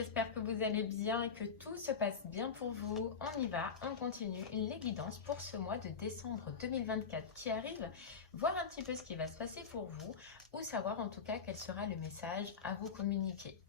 j'espère que vous allez bien et que tout se passe bien pour vous. On y va, on continue les guidances pour ce mois de décembre 2024 qui arrive. Voir un petit peu ce qui va se passer pour vous ou savoir en tout cas quel sera le message à vous communiquer.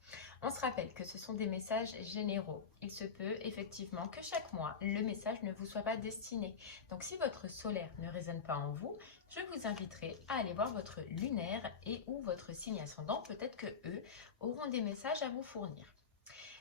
On se rappelle que ce sont des messages généraux. Il se peut effectivement que chaque mois, le message ne vous soit pas destiné. Donc si votre solaire ne résonne pas en vous, je vous inviterai à aller voir votre lunaire et ou votre signe ascendant. Peut-être que eux auront des messages à vous fournir.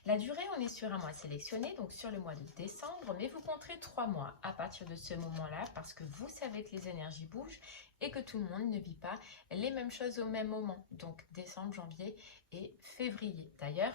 La durée, on est sur un mois sélectionné, donc sur le mois de décembre, mais vous compterez 3 mois à partir de ce moment-là parce que vous savez que les énergies bougent et que tout le monde ne vit pas les mêmes choses au même moment. Donc décembre, janvier et février. D'ailleurs,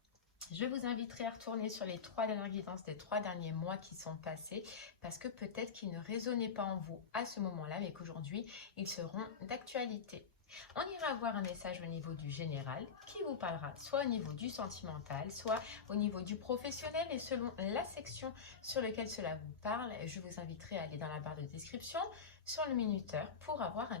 je vous inviterai à retourner sur les 3 dernières guidances des 3 derniers mois qui sont passés parce que peut-être qu'ils ne résonnaient pas en vous à ce moment-là, mais qu'aujourd'hui, ils seront d'actualité. On ira voir un message au niveau du général qui vous parlera soit au niveau du sentimental, soit au niveau du professionnel et selon la section sur laquelle cela vous parle, je vous inviterai à aller dans la barre de description sur le minuteur pour avoir un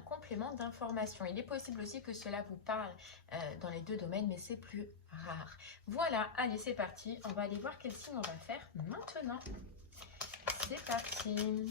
complément d'information. Il est possible aussi que cela vous parle dans les 2 domaines, mais c'est plus rare. Voilà, allez, c'est parti. On va aller voir quel signe on va faire maintenant. C'est parti.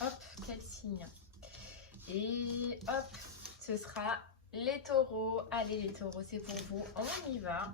Hop, quel signe? Et hop, ce sera les taureaux. Allez les taureaux, c'est pour vous. On y va.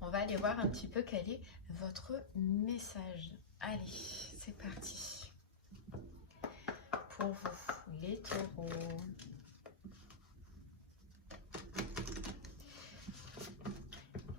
On va aller voir un petit peu quel est votre message. Allez, c'est parti. Pour vous, les taureaux.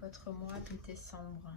Votre mois de décembre.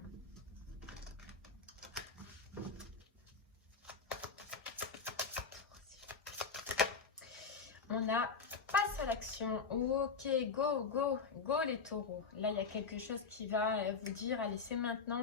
On a passe à l'action. Ok, go, go, go les taureaux. Là, il y a quelque chose qui va vous dire, allez, c'est maintenant,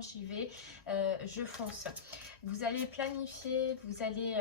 j'y vais, je fonce. Vous allez planifier, vous allez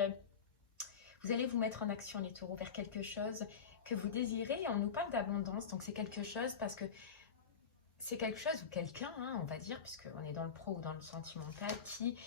vous mettre en action les taureaux vers quelque chose que vous désirez. Et on nous parle d'abondance, donc c'est quelque chose parce que c'est quelque chose ou quelqu'un, hein, on va dire, puisqu'on est dans le pro ou dans le sentimental, qui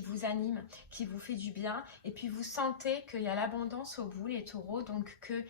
vous anime, qui vous fait du bien, et puis vous sentez qu'il y a l'abondance au bout, les taureaux, donc que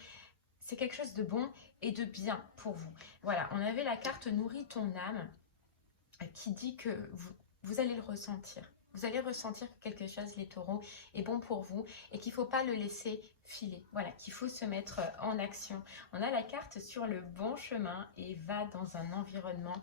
c'est quelque chose de bon et de bien pour vous. Voilà, on avait la carte Nourris ton âme, qui dit que vous allez le ressentir. Vous allez ressentir que quelque chose, les taureaux, est bon pour vous et qu'il ne faut pas le laisser filer. Voilà, qu'il faut se mettre en action. On a la carte sur le bon chemin et va dans un environnement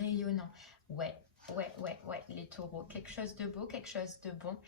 rayonnant. Ouais, les taureaux. Quelque chose de beau, quelque chose de bon,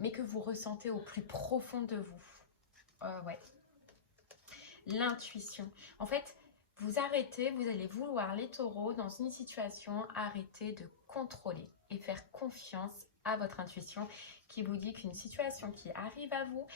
mais que vous ressentez au plus profond de vous. Ouais. L'intuition. En fait, vous arrêtez, vous allez vouloir, les taureaux, dans une situation, arrêter de contrôler et faire confiance à votre intuition qui vous dit qu'une situation qui arrive à vous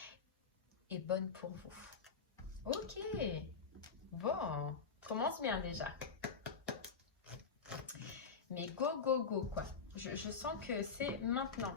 est bonne pour vous. Ok, bon, commence bien déjà. Mais go, go, go, quoi. Je sens que c'est maintenant.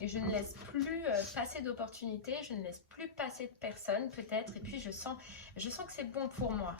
Et je ne laisse plus passer d'opportunités, je ne laisse plus passer de personnes, peut-être. Et puis, je sens que c'est bon pour moi.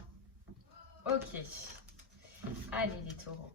Ok. Allez, les taureaux.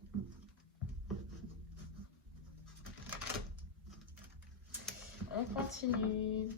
On continue.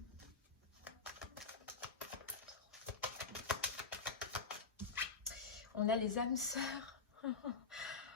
On a les âmes sœurs.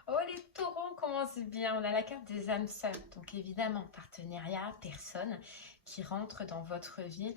Oh, les taureaux, on commence bien. On a la carte des âmes sœurs. Donc, évidemment, partenariat, personne qui rentre dans votre vie.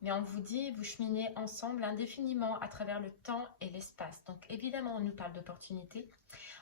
Mais on vous dit, vous cheminez ensemble indéfiniment à travers le temps et l'espace. Donc, évidemment, on nous parle d'opportunités.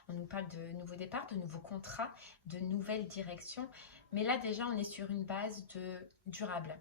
On nous parle de nouveaux départs, de nouveaux contrats, de nouvelles directions. Mais là, déjà, on est sur une base de durable.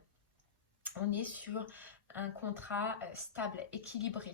On est sur un contrat stable, équilibré.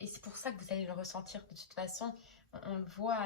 Et c'est pour ça que vous allez le ressentir. De toute façon, on le voit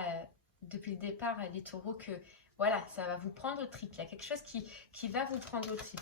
depuis le départ, les taureaux, que voilà, ça va vous prendre au trip. Il y a quelque chose qui va vous prendre au trip.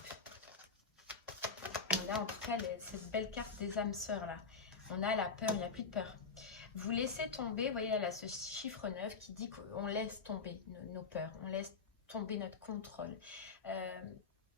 On a en tout cas cette belle carte des âmes sœurs là. On a la peur, il n'y a plus de peur. Vous laissez tomber, vous voyez là, ce chiffre 9 qui dit qu'on laisse tomber nos peurs, on laisse tomber notre contrôle.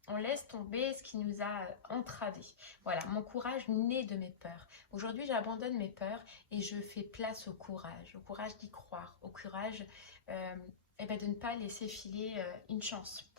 On laisse tomber ce qui nous a entravés. Voilà, mon courage naît de mes peurs. Aujourd'hui, j'abandonne mes peurs et je fais place au courage d'y croire, au courage de ne pas laisser filer une chance.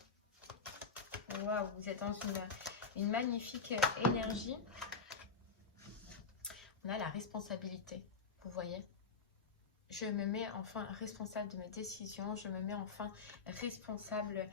Waouh, vous êtes dans une magnifique énergie. On a la responsabilité, vous voyez. Je me mets enfin responsable de mes décisions, je me mets enfin responsable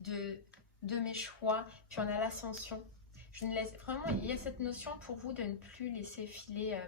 de mes choix. Puis on a l'ascension. Je ne laisse vraiment, il y a cette notion pour vous de ne plus laisser filer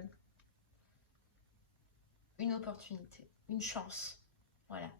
une opportunité, une chance. Voilà.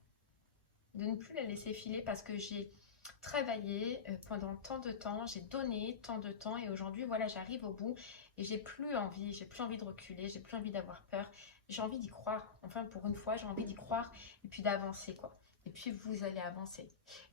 De ne plus la laisser filer parce que j'ai travaillé pendant tant de temps, j'ai donné tant de temps et aujourd'hui, voilà, j'arrive au bout et j'ai plus envie de reculer, j'ai plus envie d'avoir peur, j'ai envie d'y croire. Enfin, pour une fois, j'ai envie d'y croire et puis d'avancer, quoi. Et puis, vous allez avancer.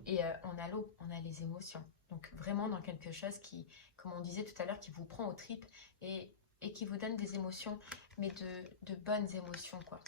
Et on a l'eau, on a les émotions. Donc, vraiment dans quelque chose qui, comme on disait tout à l'heure, qui vous prend aux tripes et qui vous donne des émotions, mais de bonnes émotions, quoi.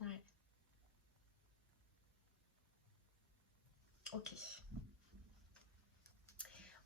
Ouais. Ok.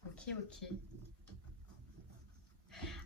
Ok, ok.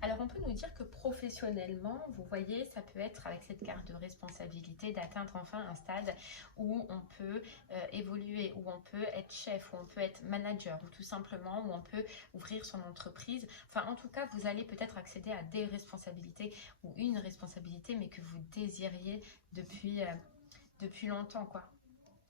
Alors, on peut nous dire que professionnellement, vous voyez, ça peut être avec cette carte de responsabilité d'atteindre enfin un stade où on peut évoluer, où on peut être chef, où on peut être manager, ou tout simplement où on peut ouvrir son entreprise. Enfin, en tout cas, vous allez peut-être accéder à des responsabilités ou une responsabilité, mais que vous désiriez depuis longtemps, quoi.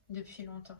Depuis longtemps.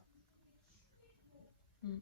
Mm.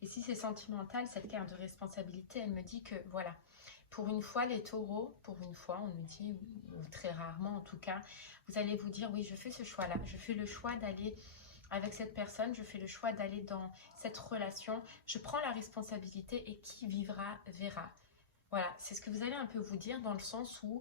Et si c'est sentimental, cette carte de responsabilité, elle me dit que voilà, pour une fois les taureaux, pour une fois on nous dit, ou très rarement en tout cas, vous allez vous dire oui, je fais ce choix-là, je fais le choix d'aller avec cette personne, je fais le choix d'aller dans cette relation, je prends la responsabilité et qui vivra verra. Voilà, c'est ce que vous allez un peu vous dire dans le sens où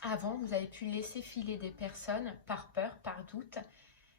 avant vous avez pu laisser filer des personnes par peur, par doute,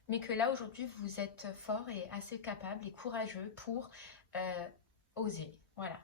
mais que là aujourd'hui vous êtes fort et assez capable et courageux pour oser. Voilà,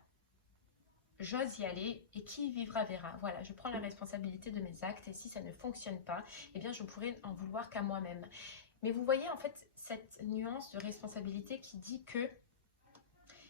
j'ose y aller et qui vivra verra. Voilà, je prends la responsabilité de mes actes et si ça ne fonctionne pas, eh bien je pourrais en vouloir qu'à moi-même. Mais vous voyez en fait cette nuance de responsabilité qui dit que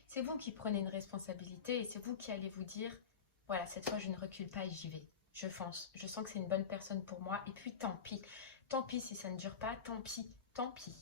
c'est vous qui prenez une responsabilité et c'est vous qui allez vous dire, voilà, cette fois je ne recule pas et j'y vais. Je fonce, je sens que c'est une bonne personne pour moi et puis tant pis. Tant pis si ça ne dure pas, tant pis, tant pis.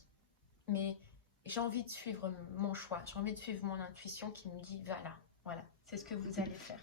Mais j'ai envie de suivre mon choix, j'ai envie de suivre mon intuition qui me dit, voilà, voilà, c'est ce que vous allez faire.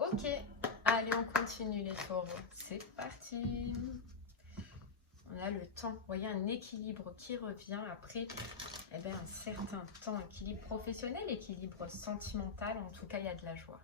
Ok, allez, on continue les taureaux. C'est parti. On a le temps, vous voyez, un équilibre qui revient après un certain temps. Équilibre professionnel, équilibre sentimental, en tout cas, il y a de la joie.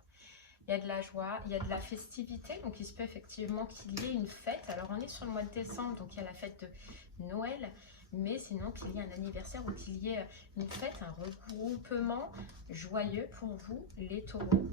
Il y a de la joie, il y a de la festivité, donc il se peut effectivement qu'il y ait une fête. Alors, on est sur le mois de décembre, donc il y a la fête de Noël, mais sinon qu'il y ait un anniversaire ou qu'il y ait une fête, un regroupement joyeux pour vous, les taureaux.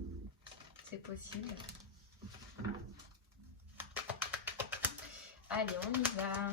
C'est possible. Allez, on y va.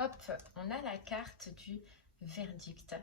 Hop, on a la carte du verdict.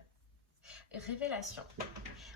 Révélation.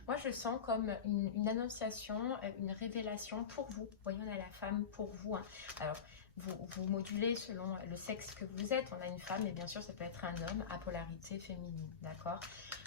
Moi, je sens comme une annonciation, une révélation pour vous. Vous voyez, on a la femme pour vous. Hein. Alors, vous modulez selon le sexe que vous êtes. On a une femme, et bien sûr, ça peut être un homme à polarité féminine, d'accord?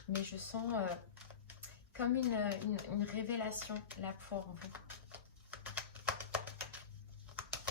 Mais je sens comme une révélation là pour vous.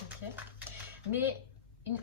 Ok. Mais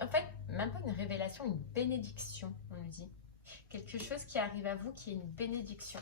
en fait, même pas une révélation, une bénédiction, on nous dit. Quelque chose qui arrive à vous qui est une bénédiction.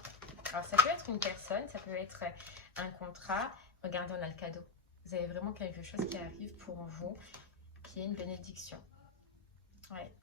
Alors, ça peut être une personne, ça peut être un contrat. Regardez, on a le cadeau. Vous avez vraiment quelque chose qui arrive pour vous, qui est une bénédiction. Ouais.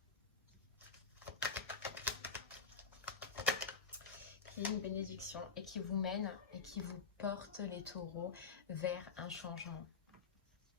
Qui est une bénédiction et qui vous mène et qui vous porte, les taureaux, vers un changement.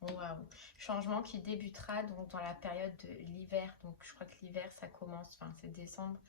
Waouh. Changement qui débutera donc dans la période de l'hiver. Donc, je crois que l'hiver, ça commence, enfin, c'est décembre,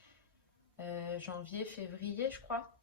janvier, février, je crois.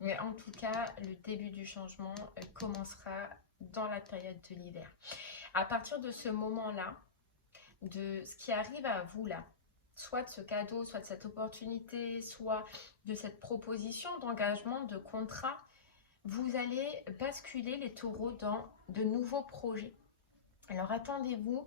Mais en tout cas, le début du changement commencera dans la période de l'hiver. À partir de ce moment-là, de ce qui arrive à vous là, soit de ce cadeau, soit de cette opportunité, soit de cette proposition d'engagement, de contrat, vous allez basculer les taureaux dans de nouveaux projets. Alors attendez-vous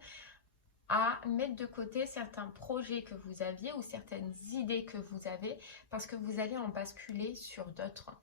à mettre de côté certains projets que vous aviez ou certaines idées que vous avez parce que vous allez en basculer sur d'autres.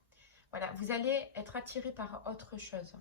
Voilà, vous allez être attiré par autre chose,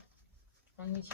on nous dit.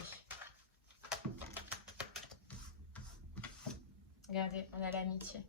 Regardez, on a l'amitié.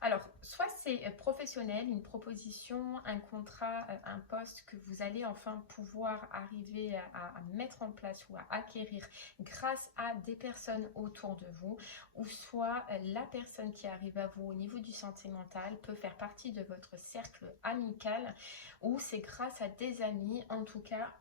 Alors, soit c'est professionnel, une proposition, un contrat, un poste que vous allez enfin pouvoir arriver à mettre en place ou à acquérir grâce à des personnes autour de vous, ou soit la personne qui arrive à vous au niveau du sentimental peut faire partie de votre cercle amical, ou c'est grâce à des amis, en tout cas,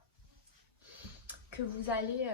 que vous allez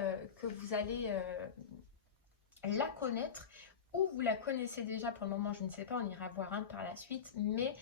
la connaître, ou vous la connaissez déjà pour le moment, je ne sais pas, on ira voir un par la suite, mais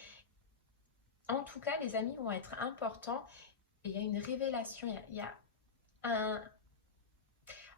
en tout cas, les amis vont être importants et il y a une révélation, il y a un...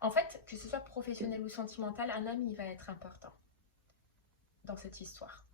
En fait, que ce soit professionnel ou sentimental, un ami va être important dans cette histoire.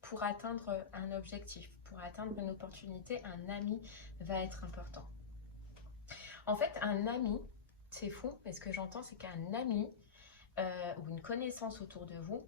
Pour atteindre un objectif, pour atteindre une opportunité, un ami va être important. En fait, un ami, c'est fou, mais ce que j'entends, c'est qu'un ami ou une connaissance autour de vous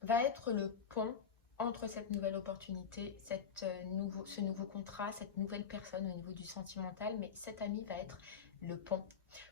va être le pont entre cette nouvelle opportunité, ce nouveau contrat, cette nouvelle personne au niveau du sentimental, mais cet ami va être le pont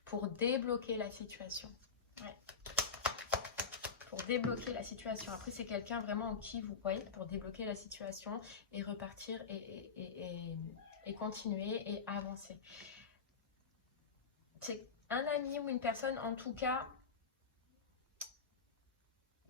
pour débloquer la situation. Ouais. Pour débloquer la situation. Après, c'est quelqu'un vraiment en qui vous voyez, pour débloquer la situation et repartir et continuer et avancer. C'est un ami ou une personne, en tout cas,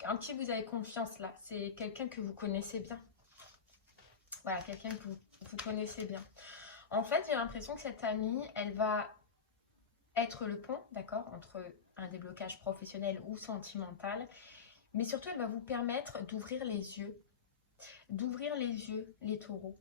en qui vous avez confiance là. C'est quelqu'un que vous connaissez bien. Voilà, quelqu'un que vous connaissez bien. En fait, j'ai l'impression que cette amie, elle va être le pont, d'accord, entre un déblocage professionnel ou sentimental. Mais surtout, elle va vous permettre d'ouvrir les yeux. D'ouvrir les yeux, les taureaux.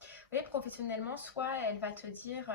Vous voyez, professionnellement, soit elle va te dire,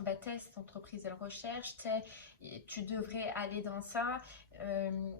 bah, t'es cette entreprise, elle recherche, tu devrais aller dans ça. Elle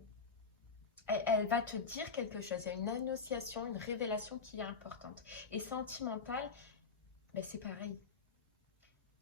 va te dire quelque chose. Il y a une annonciation, une révélation qui est importante. Et sentimentale, ben c'est pareil.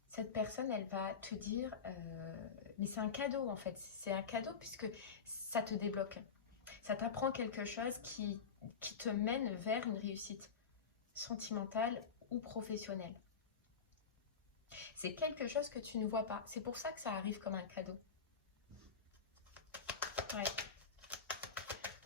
Cette personne, elle va te dire, mais c'est un cadeau en fait. C'est un cadeau puisque ça te débloque. Ça t'apprend quelque chose qui te mène vers une réussite sentimentale ou professionnelle. C'est quelque chose que tu ne vois pas. C'est pour ça que ça arrive comme un cadeau. Ouais.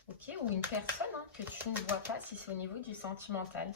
Ok, ou une personne que tu ne vois pas si c'est au niveau du sentimental.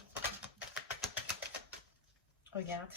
Regarde.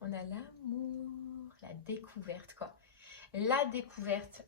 On a l'amour, la découverte, quoi. La découverte.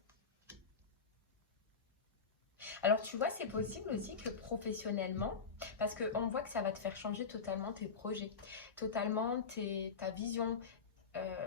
Alors, tu vois, c'est possible aussi que professionnellement, parce qu'on voit que ça va te faire changer totalement tes projets, totalement ta vision.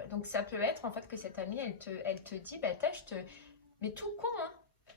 Donc, ça peut être, en fait, que cette amie, elle te dit, bah, mais tout con, hein,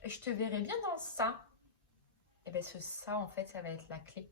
je te verrai bien dans ça. Et bien, ça, en fait, ça va être la clé.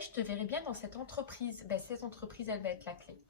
Je te verrai bien dans cette entreprise. Ben, cette entreprise, elle va être la clé.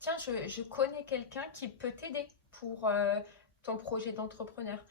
Tiens, je connais quelqu'un qui peut t'aider pour ton projet d'entrepreneur.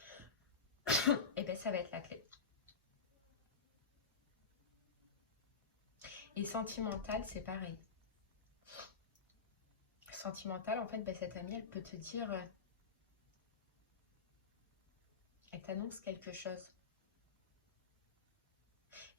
Et bien, ça va être la clé. Et sentimental, c'est pareil. Sentimental, en fait, ben, cette amie, elle peut te dire... elle t'annonce quelque chose.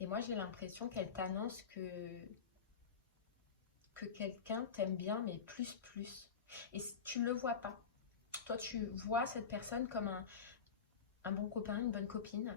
Et moi, j'ai l'impression qu'elle t'annonce que quelqu'un t'aime bien, mais plus. Et tu ne le vois pas. Toi, tu vois cette personne comme un bon copain, une bonne copine,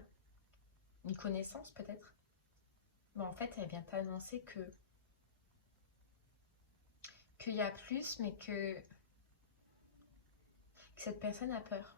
une connaissance peut-être. Mais en fait, elle vient t'annoncer qu'il y a plus, mais que cette personne a peur.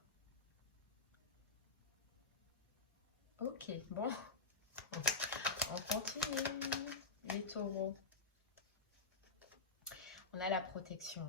Ok, bon. On continue. Les taureaux. On a la protection.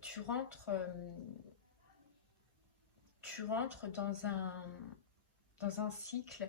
Tu rentres dans un cycle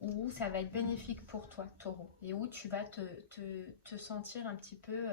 où ça va être bénéfique pour toi, taureau, et où tu vas te sentir un petit peu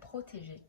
protégé.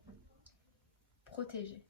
Protégé.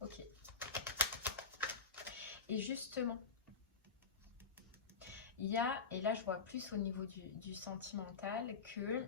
Ok. Et justement, il y a, et là je vois plus au niveau du sentimental, que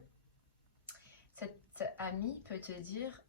cette amie peut te dire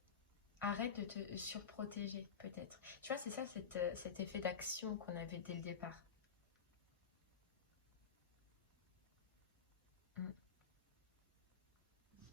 arrête de te surprotéger peut-être. Tu vois, c'est ça cet effet d'action qu'on avait dès le départ.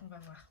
On va voir.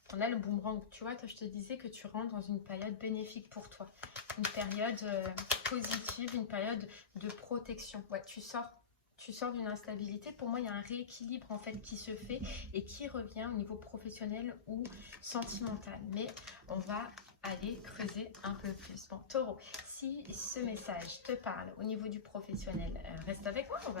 On a le boomerang. Tu vois, je te disais que tu rentres dans une période bénéfique pour toi. Une période positive, une période de protection. Ouais, tu sors d'une instabilité. Pour moi, il y a un rééquilibre en fait qui se fait et qui revient au niveau professionnel ou sentimental. Mais on va aller creuser un peu plus. Bon, Taureau, si ce message te parle au niveau du professionnel, reste avec moi. On va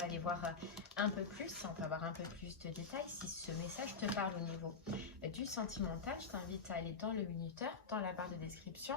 aller voir un peu plus. On va avoir un peu plus de détails. Si ce message te parle au niveau du sentimental, je t'invite à aller dans le minuteur, dans la barre de description,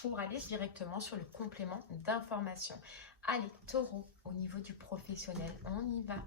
pour aller directement sur le complément d'information. Allez, Taureau, au niveau du professionnel, on y va.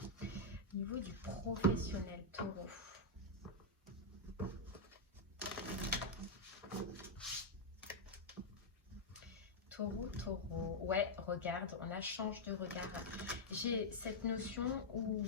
Au niveau du professionnel, Taureau. Taureau. Ouais, regarde, on a change de regard. J'ai cette notion où...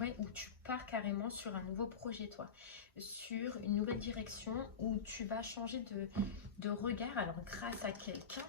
Ouais, où tu pars carrément sur un nouveau projet, toi. Sur une nouvelle direction où tu vas changer de regard. Alors, grâce à quelqu'un,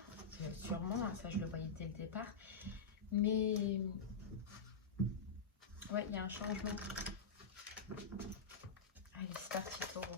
sûrement, hein, ça je le voyais dès le départ. Mais, ouais, il y a un changement. Allez, c'est parti, Taureau.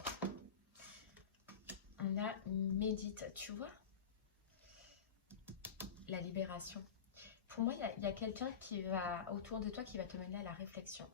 On a médite, tu vois, la libération. Pour moi, il y a quelqu'un qui va, autour de toi, qui va te mener à la réflexion.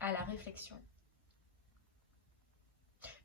À la réflexion.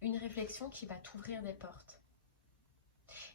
Une réflexion qui va t'ouvrir des portes.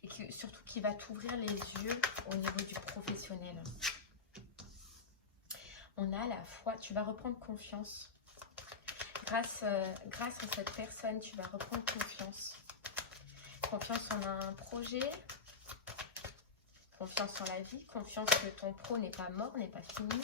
Et surtout qui va t'ouvrir les yeux au niveau du professionnel. On a la foi, tu vas reprendre confiance. Grâce à cette personne, tu vas reprendre confiance. Confiance en un projet, confiance en la vie, confiance que ton pro n'est pas mort, n'est pas fini.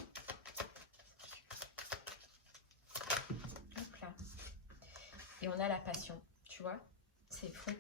Hop là. Et on a la passion, tu vois, c'est fou.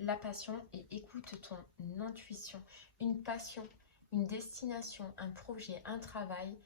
La passion et écoute ton intuition. Une passion, une destination, un projet, un travail,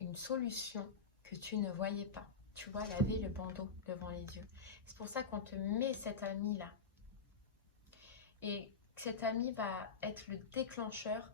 une solution que tu ne voyais pas. Tu vois, laver le bandeau devant les yeux. C'est pour ça qu'on te met cet ami-là. Et cet ami va être le déclencheur,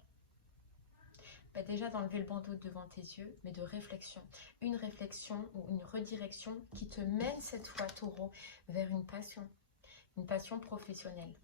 déjà d'enlever le bandeau devant tes yeux, mais de réflexion. Une réflexion ou une redirection qui te mène cette fois, Taureau, vers une passion professionnelle.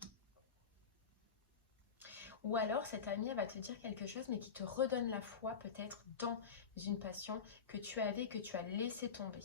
Ou alors, cette amie, elle va te dire quelque chose, mais qui te redonne la foi, peut-être, dans une passion que tu avais, que tu as laissé tomber.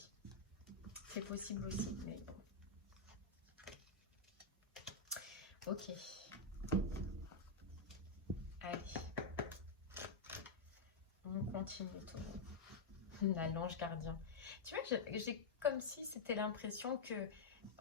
C'est possible aussi, mais bon. Ok. Allez. On continue, Taureau. L'ange gardien. Tu vois, j'ai comme si c'était l'impression que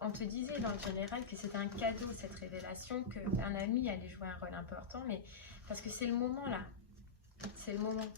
on te disait dans le général que c'était un cadeau, cette révélation, qu'un ami allait jouer un rôle important, mais parce que c'est le moment là. C'est le moment.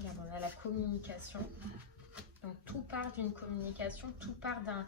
Là, on a la communication. Donc tout part d'une communication, tout part d'un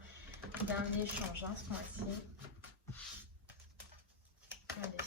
échange, hein, ce mois-ci. Allez.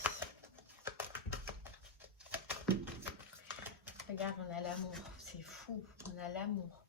Regarde, on a l'amour. C'est fou. On a l'amour.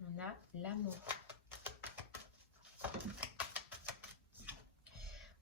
On a l'amour.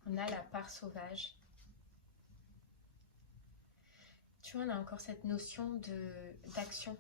On a la part sauvage. Tu vois, on a encore cette notion d'action.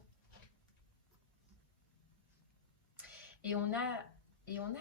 Et on a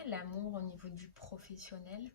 l'amour au niveau du professionnel.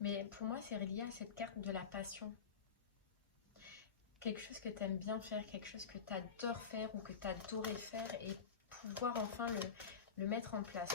Mais pour moi, c'est relié à cette carte de la passion. Quelque chose que tu aimes bien faire, quelque chose que tu adores faire ou que tu adorais faire et pouvoir enfin le mettre en place.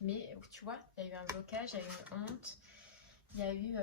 Mais tu vois, il y a eu un blocage, il y a eu une honte, il y a eu...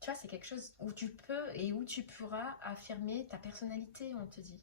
tu vois, c'est quelque chose où tu peux et où tu pourras affirmer ta personnalité, on te dit.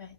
Ouais.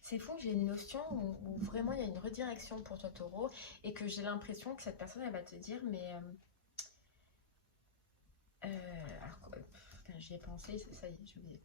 C'est fou, j'ai une notion où vraiment il y a une redirection pour toi, Taureau, et que j'ai l'impression que cette personne, elle va te dire, mais... alors, j'y ai pensé, ça y est, j'ai oublié.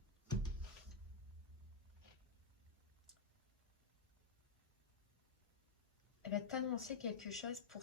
Elle va t'annoncer quelque chose pour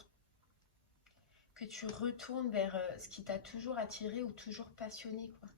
que tu retournes vers ce qui t'a toujours attiré ou toujours passionné, quoi.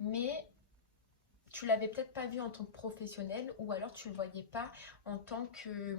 Mais tu l'avais peut-être pas vu en tant que professionnel, ou alors tu le voyais pas en tant que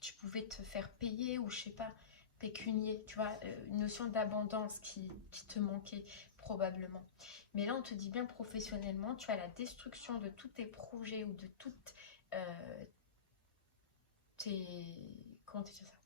tu pouvais te faire payer, ou je sais pas, pécunier, tu vois, une notion d'abondance qui te manquait probablement. Mais là, on te dit bien professionnellement, tu as la destruction de tous tes projets ou de toutes comment tu dis ça?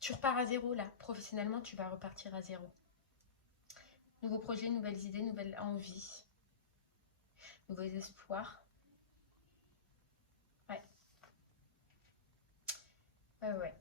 Tu repars à zéro là, professionnellement, tu vas repartir à zéro. Nouveaux projets, nouvelles idées, nouvelles envies, nouveaux espoirs. Ouais. Ouais.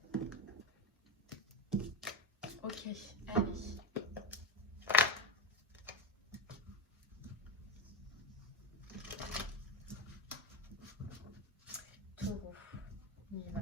Ok, allez. Taureau, on y va.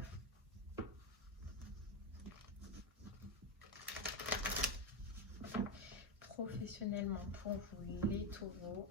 Professionnellement pour vous les taureaux.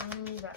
On y va.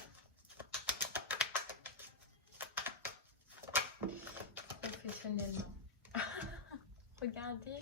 Professionnellement. Regardez,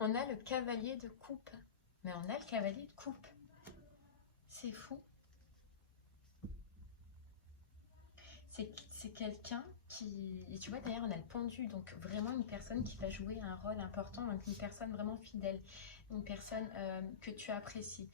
on a le cavalier de coupe. Mais on a le cavalier de coupe. C'est fou. C'est quelqu'un qui... Et tu vois, d'ailleurs, on a le pendu. Donc, vraiment une personne qui va jouer un rôle important. Donc, une personne vraiment fidèle. Une personne que tu apprécies.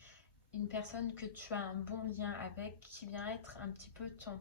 Une personne que tu as un bon lien avec. Qui vient être un petit peu ton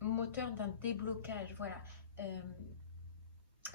moteur d'un déblocage. Voilà.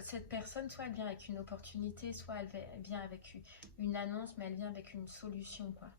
Cette personne, soit elle vient avec une opportunité, soit elle vient avec une annonce, mais elle vient avec une solution, quoi.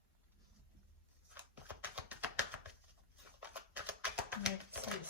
Ouais,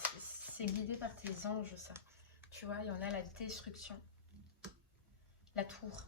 c'est guidé par tes anges, ça. Tu vois, il y en a la destruction. La tour.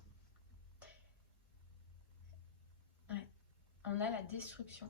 Ouais. On a la destruction.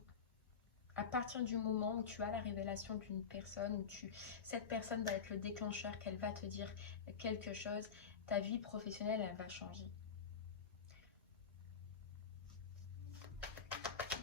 À partir du moment où tu as la révélation d'une personne, où cette personne va être le déclencheur, qu'elle va te dire quelque chose, ta vie professionnelle, elle va changer.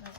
Ouais.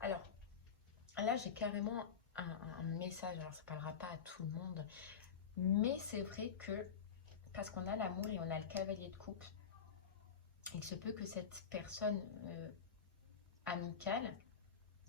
Alors, là, j'ai carrément un message. Alors, ça ne parlera pas à tout le monde. Mais c'est vrai que, parce qu'on a l'amour et on a le cavalier de coupe, il se peut que cette personne amicale,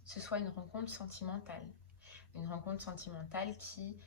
ce soit une rencontre sentimentale. Une rencontre sentimentale qui,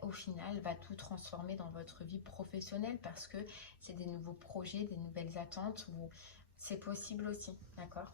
au final, va tout transformer dans votre vie professionnelle parce que c'est des nouveaux projets, des nouvelles attentes. C'est possible aussi, d'accord?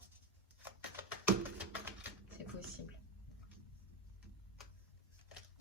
C'est possible.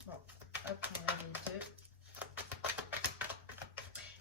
Bon, hop, on a les deux.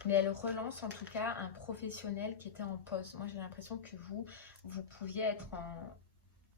Mais elle relance en tout cas un professionnel qui était en pause. Moi, j'ai l'impression que vous pouviez être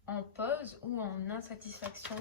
en pause ou en insatisfaction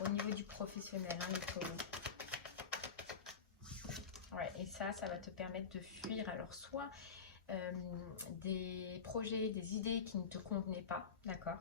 au niveau du professionnel, hein, les taureaux. Ouais, et ça va te permettre de fuir. Alors, soit des projets, des idées qui ne te convenaient pas, d'accord?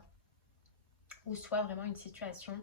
Ou soit vraiment une situation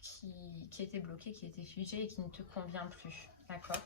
qui était bloquée, qui était figée et qui ne te convient plus, d'accord?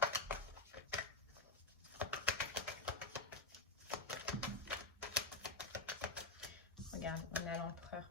Regarde, on a l'empereur.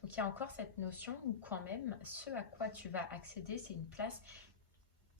Donc, il y a encore cette notion où quand même, ce à quoi tu vas accéder, c'est une place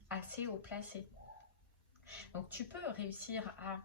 assez haut placée. Donc, tu peux réussir à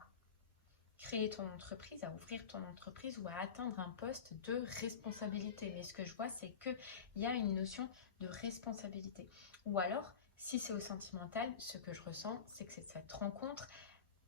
créer ton entreprise, à ouvrir ton entreprise ou à atteindre un poste de responsabilité. Mais ce que je vois, c'est qu'il y a une notion de responsabilité. Ou alors, si c'est au sentimental, ce que je ressens, c'est que c'est cette rencontre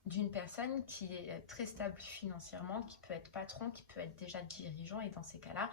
d'une personne qui est très stable financièrement, qui peut être patron, qui peut être déjà dirigeant. Et dans ces cas-là,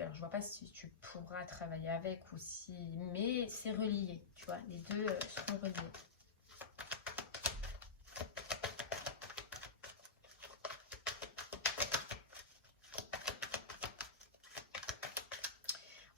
alors je vois pas si tu pourras travailler avec ou si, mais c'est relié, tu vois, les deux seront reliés.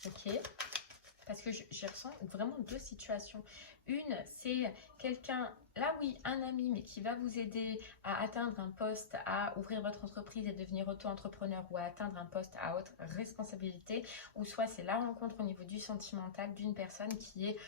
Ok, parce que je ressens vraiment deux situations. Une, c'est quelqu'un, là oui, un ami, mais qui va vous aider à atteindre un poste, à ouvrir votre entreprise et devenir auto-entrepreneur ou à atteindre un poste à haute responsabilité. Ou soit c'est la rencontre au niveau du sentimental d'une personne qui est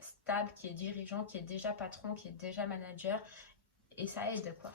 stable, qui est dirigeant, qui est déjà patron, qui est déjà manager. Et ça aide, quoi.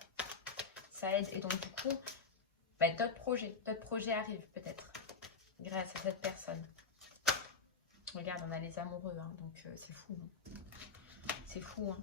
Ça aide. Et donc, du coup, d'autres projets arrivent peut-être. grâce à cette personne. Regarde, on a les amoureux, hein, donc c'est fou. Hein. C'est fou. Hein.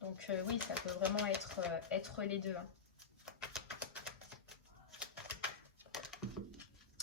Donc oui, ça peut vraiment être les deux. Hein.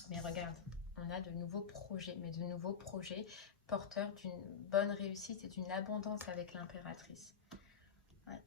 Mais regarde, on a de nouveaux projets, mais de nouveaux projets porteurs d'une bonne réussite et d'une abondance avec l'impératrice. Ouais.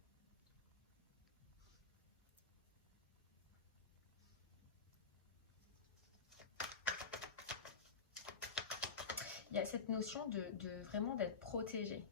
Il y a cette notion de vraiment d'être protégé.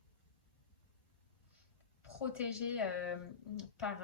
Protégé par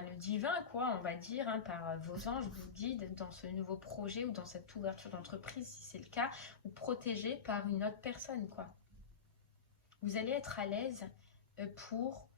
le divin, quoi, on va dire, hein, par vos anges vous guident dans ce nouveau projet ou dans cette ouverture d'entreprise, si c'est le cas, ou protégé par une autre personne, quoi. Vous allez être à l'aise pour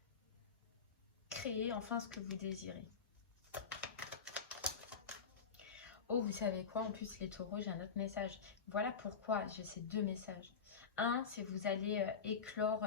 créer enfin ce que vous désirez. Oh, vous savez quoi, en plus, les taureaux, j'ai un autre message. Voilà pourquoi j'ai ces deux messages. Un, c'est vous allez éclore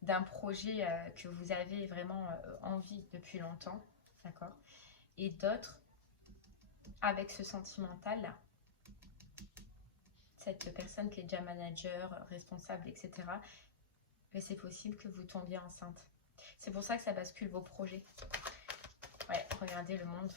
d'un projet que vous avez vraiment envie depuis longtemps, d'accord? Et d'autres, avec ce sentimental là, cette personne qui est déjà manager, responsable, etc., mais c'est possible que vous tombiez enceinte. C'est pour ça que ça bascule vos projets. Ouais, regardez le monde.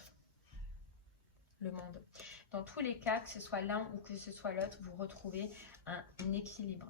Le monde. Dans tous les cas, que ce soit l'un ou que ce soit l'autre, vous retrouvez un équilibre.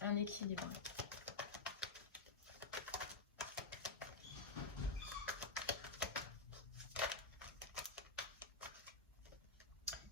Un équilibre.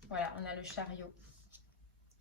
Voilà, on a le chariot.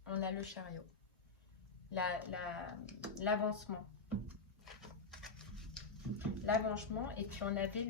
On a le chariot. L'avancement. L'avancement. Et puis on avait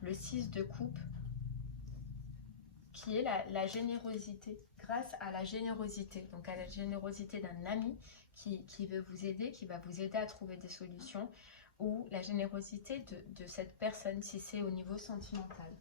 le 6 de coupe, qui est la générosité. Grâce à la générosité. Donc à la générosité d'un ami qui veut vous aider, qui va vous aider à trouver des solutions. Ou la générosité de cette personne, si c'est au niveau sentimental.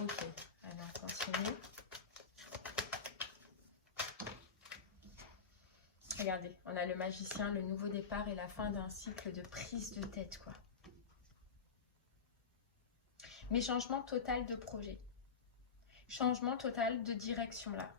Ok, alors continue. Regardez, on a le magicien, le nouveau départ et la fin d'un cycle de prise de tête, quoi. Mais changement total de projet. Changement total de direction, là.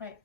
Ouais.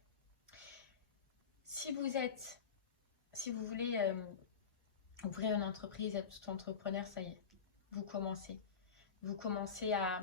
Si vous voulez ouvrir une entreprise, être tout entrepreneur, ça y est, vous commencez. Vous commencez à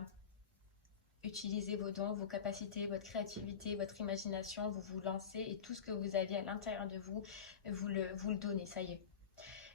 utiliser vos dons, vos capacités, votre créativité, votre imagination, vous vous lancez et tout ce que vous aviez à l'intérieur de vous, vous le donnez, ça y est.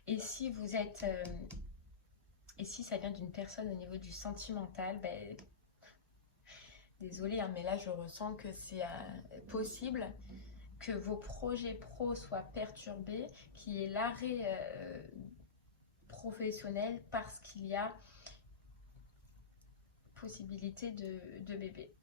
Et si vous êtes... et si ça vient d'une personne au niveau du sentimental, ben, désolée, hein, mais là je ressens que c'est possible que vos projets pro soient perturbés, qu'il y ait l'arrêt professionnel parce qu'il y a possibilité de bébé.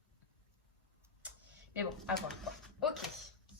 Mais bon, à voir quoi. Ok,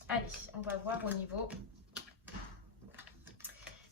allez, on va voir au niveau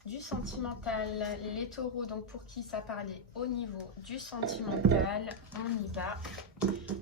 du sentimental. Les taureaux, donc pour qui ça parlait au niveau du sentimental, on y va.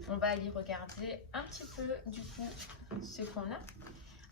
On va aller regarder un petit peu du coup ce qu'on a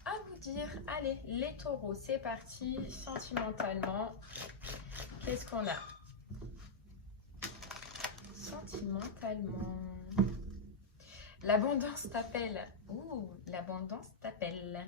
à vous dire. Allez, les taureaux, c'est parti. Sentimentalement, qu'est-ce qu'on a? Sentimentalement, l'abondance t'appelle. Ouh, l'abondance t'appelle.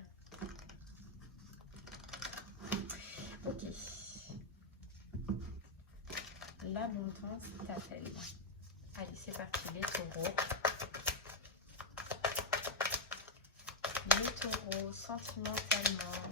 Ok. L'abondance t'appelle. Allez, c'est parti, les taureaux. Les taureaux, sentimentalement.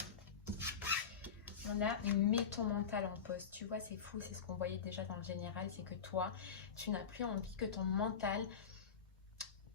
On a mets ton mental en pause. Tu vois, c'est fou, c'est ce qu'on voyait déjà dans le général. C'est que toi, tu n'as plus envie que ton mental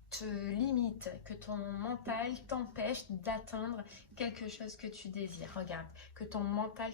te limite, que ton mental t'empêche d'atteindre quelque chose que tu désires. Regarde, que ton mental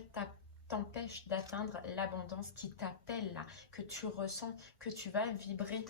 t'empêche d'atteindre l'abondance qui t'appelle là, que tu ressens, que tu vas vibrer.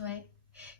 Ouais,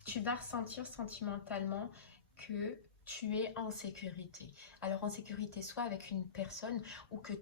tu vas ressentir sentimentalement que tu es en sécurité. Alors en sécurité, soit avec une personne ou que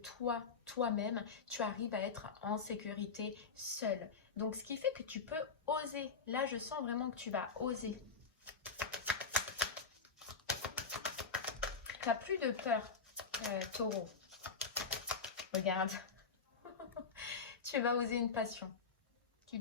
toi-même, tu arrives à être en sécurité seul. Donc ce qui fait que tu peux oser. Là, je sens vraiment que tu vas oser. Tu n'as plus de peur, Taureau. Regarde. Tu vas oser une passion. Tu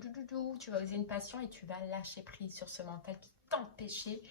vas oser une passion et tu vas lâcher prise sur ce mental qui t'empêchait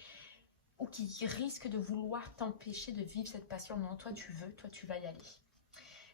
ou qui risque de vouloir t'empêcher de vivre cette passion. Non, toi tu veux, toi tu vas y aller.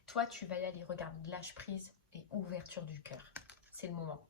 Toi tu vas y aller. Regarde, lâche prise et ouverture du cœur. C'est le moment.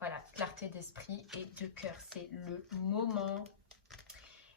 Voilà, clarté d'esprit et de cœur. C'est le moment.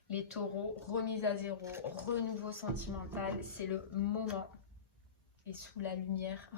Les taureaux, remise à zéro, renouveau sentimental. C'est le moment. Et sous la lumière.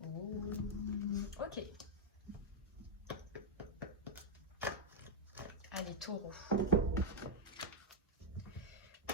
Ok. Allez, taureau.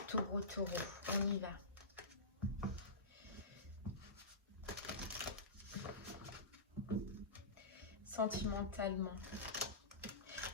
Taureau, on y va. Sentimentalement.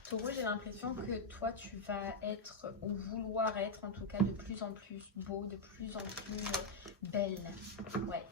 Taureau, j'ai l'impression que toi, tu vas être, ou vouloir être en tout cas, de plus en plus beau, de plus en plus belle. Ouais.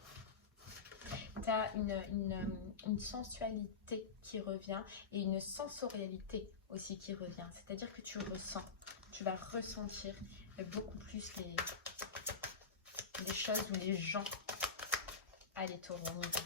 Tu as une sensualité qui revient et une sensorialité aussi qui revient. C'est-à-dire que tu ressens, tu vas ressentir beaucoup plus les choses ou les gens. Allez, taureau, on y va.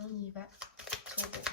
On y va, taureau.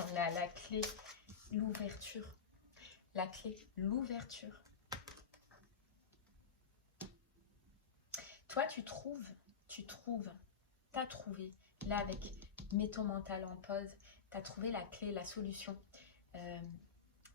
On a la clé, l'ouverture. La clé, l'ouverture. Toi, t'as trouvé, là avec mets ton mental en pause, t'as trouvé la clé, la solution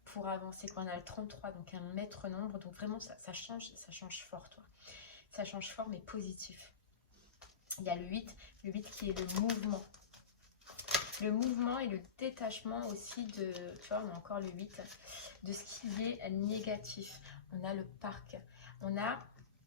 pour avancer. Quand on a le 33, donc un maître nombre, donc vraiment ça change fort, toi. Ça change fort, mais positif. Il y a le 8 qui est le mouvement. Le mouvement et le détachement aussi de, tu vois, on a encore le 8, de ce qui est négatif. On a le parc. On a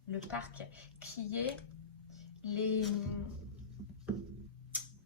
le parc qui est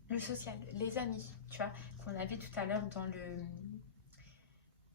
le social, les amis, tu vois, qu'on avait tout à l'heure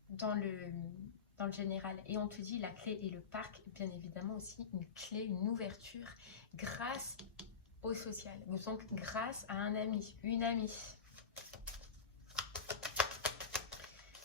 dans le général. Et on te dit la clé et le parc, bien évidemment aussi une clé, une ouverture grâce au social. Donc grâce à un ami, une amie.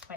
Ouais.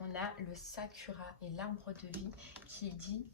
On a le Sakura et l'arbre de vie qui dit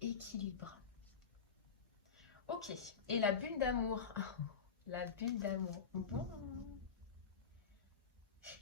équilibre. Ok. Et la bulle d'amour. La bulle d'amour. Bon.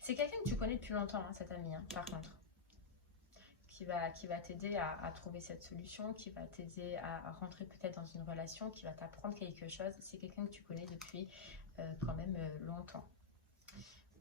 C'est quelqu'un que tu connais depuis longtemps, hein, cet ami, hein, par contre. Qui va t'aider à trouver cette solution, qui va t'aider à rentrer peut-être dans une relation, qui va t'apprendre quelque chose. C'est quelqu'un que tu connais depuis quand même longtemps.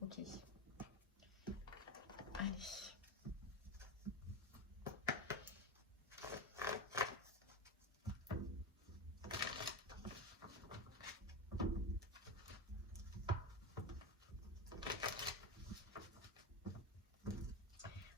Ok. Allez.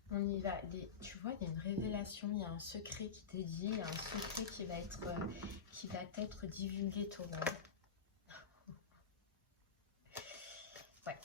On y va. Tu vois, il y a une révélation, il y a un secret qui t'est dit, il y a un secret qui va être divulgué, taureau. Ouais.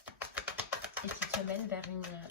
Et qui te mène vers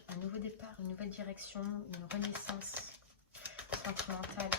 un nouveau départ, une nouvelle direction, une renaissance sentimentale.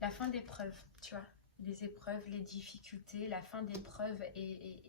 La fin d'épreuve, tu vois, les épreuves, les difficultés, la fin d'épreuve et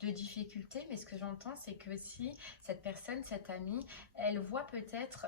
de difficultés, mais ce que j'entends, c'est que si cette personne, cette amie, elle voit peut-être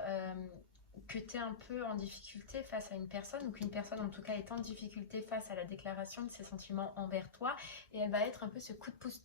que tu es un peu en difficulté face à une personne, ou qu'une personne en tout cas est en difficulté face à la déclaration de ses sentiments envers toi, et elle va être un peu ce coup de pouce,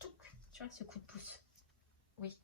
tu vois, ce coup de pouce. Oui.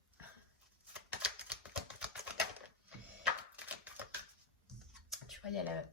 Tu vois, il y a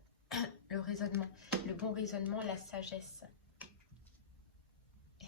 le raisonnement, le bon raisonnement, la sagesse.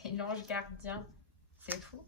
Et l'ange gardien. C'est fou.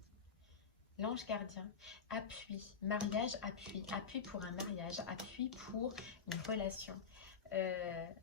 L'ange gardien, appui, mariage, appui pour un mariage, appui pour une relation,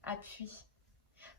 appui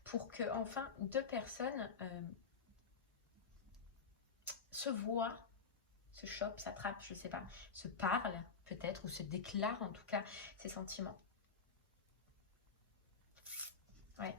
pour que enfin deux personnes se voient, se chopent, s'attrapent, je sais pas, se parlent peut-être ou se déclarent en tout cas ses sentiments. Ouais.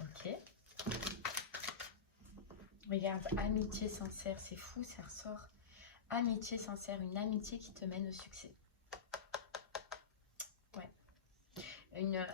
Ok. Regarde, amitié sincère, c'est fou, ça ressort. Amitié sincère, une amitié qui te mène au succès. Ouais.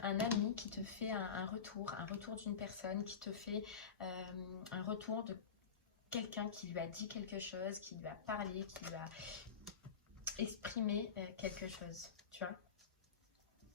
Un ami qui te fait un retour d'une personne, qui te fait un retour de quelqu'un qui lui a dit quelque chose, qui lui a parlé, qui lui a exprimé quelque chose, tu vois.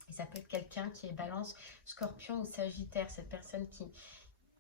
Et ça peut être quelqu'un qui est Balance, Scorpion ou Sagittaire, cette personne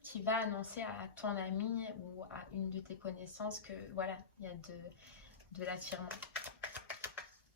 qui va annoncer à ton ami ou à une de tes connaissances que voilà, il y a de l'attirement.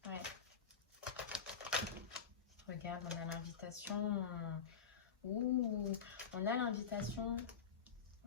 Ouais. Regarde, on a l'invitation. Ouh, on a l'invitation.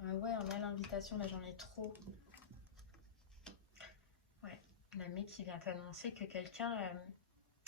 Ah ouais, on a l'invitation, là j'en ai trop. Ouais, l'ami qui vient t'annoncer que quelqu'un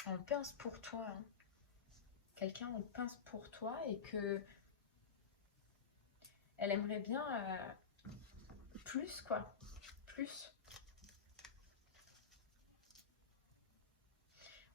en pince pour toi. Hein. Quelqu'un en pince pour toi et que elle aimerait bien plus, quoi. Plus.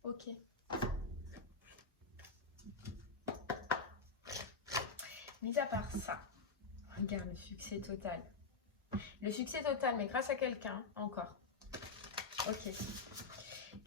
Ok. Mis à part ça, regarde le succès total. Le succès total, mais grâce à quelqu'un, encore. Ok.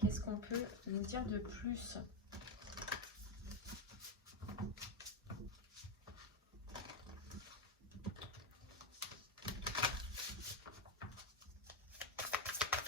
Qu'est-ce qu'on peut nous dire de plus?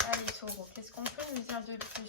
Allez, Taureau, qu'est-ce qu'on peut nous dire de plus?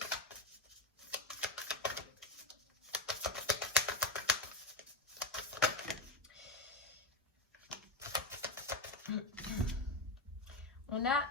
On a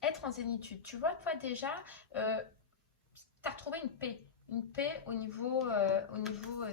être en zénitude. Tu vois, toi déjà, tu as retrouvé une paix. Une paix au niveau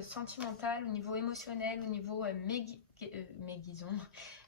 sentimental, au niveau émotionnel, au niveau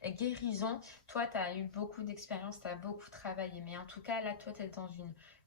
guérison. Toi, tu as eu beaucoup d'expérience, tu as beaucoup travaillé. Mais en tout cas, là, toi, tu es dans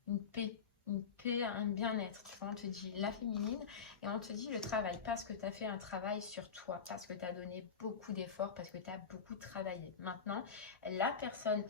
une paix. Une paix, un bien-être. Tu vois, on te dit la féminine et on te dit le travail. Parce que tu as fait un travail sur toi. Parce que tu as donné beaucoup d'efforts. Parce que tu as beaucoup travaillé. Maintenant, la personne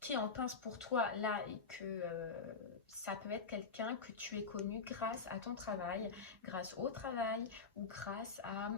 qui en pince pour toi là et que ça peut être quelqu'un que tu es connu grâce à ton travail, grâce au travail ou grâce à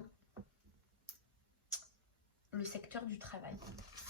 le secteur du travail.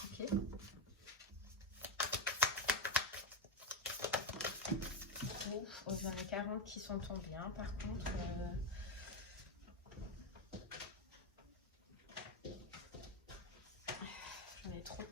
Ok. Ouf, j'en ai 40 qui sont tombés. Hein. Par contre, j'en ai trop.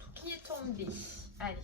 Tout qui est tombé. Allez.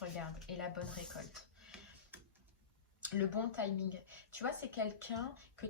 Regarde, et la bonne récolte. Le bon timing. Tu vois, c'est quelqu'un que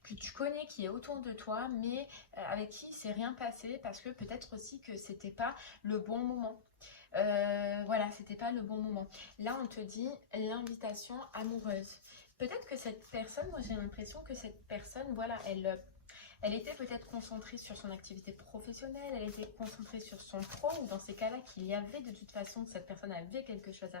tu connais, qui est autour de toi, mais avec qui il s'est rien passé parce que peut-être aussi que c'était pas le bon moment. Voilà, c'était pas le bon moment. Là, on te dit l'invitation amoureuse. Peut-être que cette personne, moi j'ai l'impression que cette personne, voilà, elle était peut-être concentrée sur son activité professionnelle, elle était concentrée sur son pro, ou dans ces cas-là qu'il y avait de toute façon, cette personne avait quelque chose à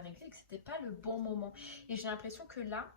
régler, et que c'était pas le bon moment. Et j'ai l'impression que là,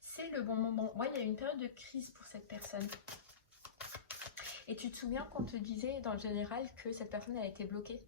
c'est le bon moment. Ouais, il y a une période de crise pour cette personne. Et tu te souviens qu'on te disait dans le général que cette personne a été bloquée?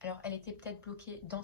Alors, elle était peut-être bloquée dans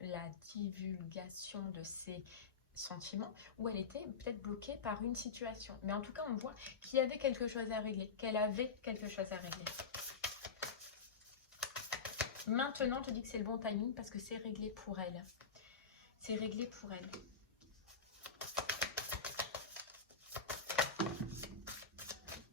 la divulgation de ses sentiments, ou elle était peut-être bloquée par une situation. Mais en tout cas, on voit qu'il y avait quelque chose à régler, qu'elle avait quelque chose à régler. Maintenant, je te dis que c'est le bon timing parce que c'est réglé pour elle. C'est réglé pour elle.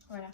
Voilà.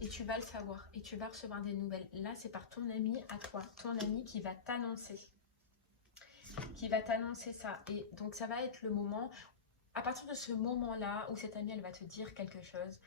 Et tu vas le savoir. Et tu vas recevoir des nouvelles. Là, c'est par ton ami à toi. Ton ami qui va t'annoncer. Qui va t'annoncer ça. Et donc, ça va être le moment. À partir de ce moment-là, où cette amie, elle va te dire quelque chose,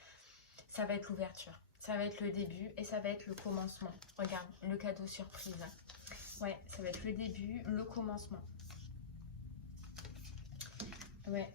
ça va être l'ouverture. Ça va être le début et ça va être le commencement. Regarde, le cadeau surprise. Ouais, ça va être le début, le commencement. Ouais.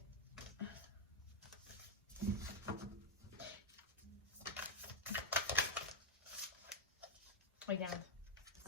Regarde,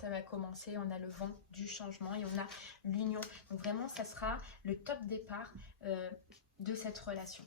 ça va commencer, on a le vent du changement et on a l'union. Donc vraiment, ça sera le top départ de cette relation.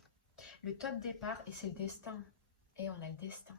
Le top départ, et c'est le destin. Et on a le destin.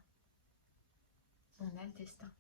On a le destin.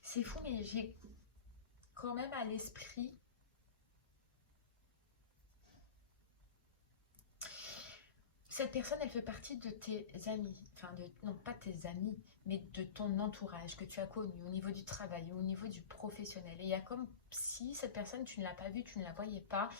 C'est fou, mais quand même à l'esprit. Cette personne, elle fait partie de tes amis, enfin, non pas tes amis, mais de ton entourage que tu as connu au niveau du travail, au niveau du professionnel. Et il y a comme si cette personne, tu ne l'as pas vue, tu ne la voyais pas,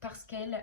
parce qu'elle,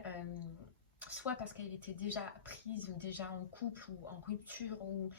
soit parce qu'elle était déjà prise, ou déjà en couple, ou en rupture, ou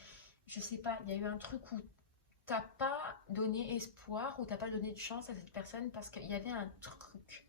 je sais pas, il y a eu un truc où t'as pas donné espoir, ou t'as pas donné de chance à cette personne, parce qu'il y avait un truc.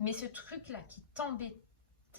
Mais ce truc-là qui t'embêtait,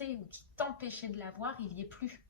ou qui t'empêchait de l'avoir, il n'y est plus.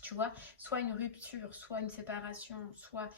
Tu vois, soit une rupture, soit une séparation, soit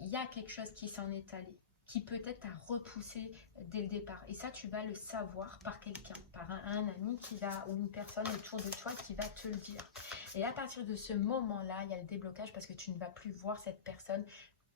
il y a quelque chose qui s'en est allé, qui peut-être t'a repoussé dès le départ. Et ça, tu vas le savoir par quelqu'un, par un ami qui va, ou une personne autour de toi qui va te le dire. Et à partir de ce moment-là, il y a le déblocage parce que tu ne vas plus voir cette personne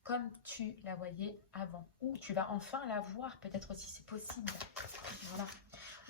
comme tu la voyais avant. Ou tu vas enfin la voir, peut-être aussi c'est possible. Voilà.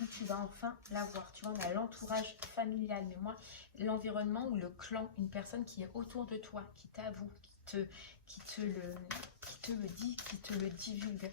Où tu vas enfin la voir. Tu vois, on a l'entourage familial, mais moi, l'environnement ou le clan, une personne qui est autour de toi, qui t'avoue, qui te le dit, qui te le divulgue.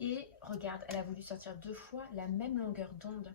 Et regarde, elle a voulu sortir 2 fois la même longueur d'onde.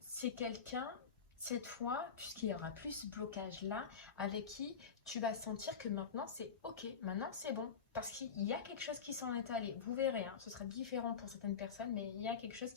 C'est quelqu'un, cette fois, puisqu'il y aura plus ce blocage là, avec qui tu vas sentir que maintenant c'est ok, maintenant c'est bon, parce qu'il y a quelque chose qui s'en est allé. Vous verrez, hein, ce sera différent pour certaines personnes, mais il y a quelque chose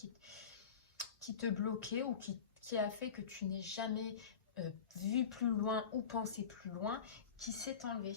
qui te bloquait, ou qui a fait que tu n'aies jamais vu plus loin ou pensé plus loin, qui s'est enlevé.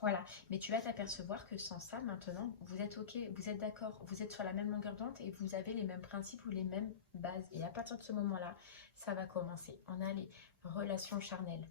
Voilà, mais tu vas t'apercevoir que sans ça, maintenant, vous êtes ok, vous êtes d'accord, vous êtes sur la même longueur d'onde et vous avez les mêmes principes ou les mêmes bases. Et à partir de ce moment-là, ça va commencer. On a les relations charnelles.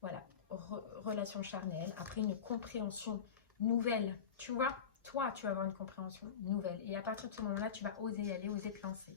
Voilà, relations charnelles, après une compréhension nouvelle. Tu vois, toi, tu vas avoir une compréhension nouvelle. Et à partir de ce moment-là, tu vas oser y aller, oser te lancer.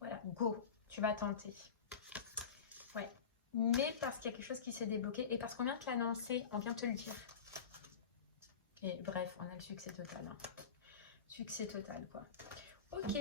Voilà, go, tu vas tenter. Ouais, mais parce qu'il y a quelque chose qui s'est débloqué et parce qu'on vient de te l'annoncer, on vient te le dire. Et bref, on a le succès total. Hein. Succès total, quoi. Ok.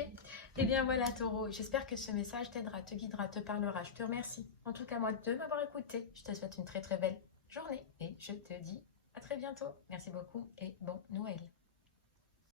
Et bien voilà, Taureau. J'espère que ce message t'aidera, te guidera, te parlera. Je te remercie, en tout cas moi, de m'avoir écouté. Je te souhaite une très très belle journée. Et je te dis à très bientôt. Merci beaucoup et bon Noël.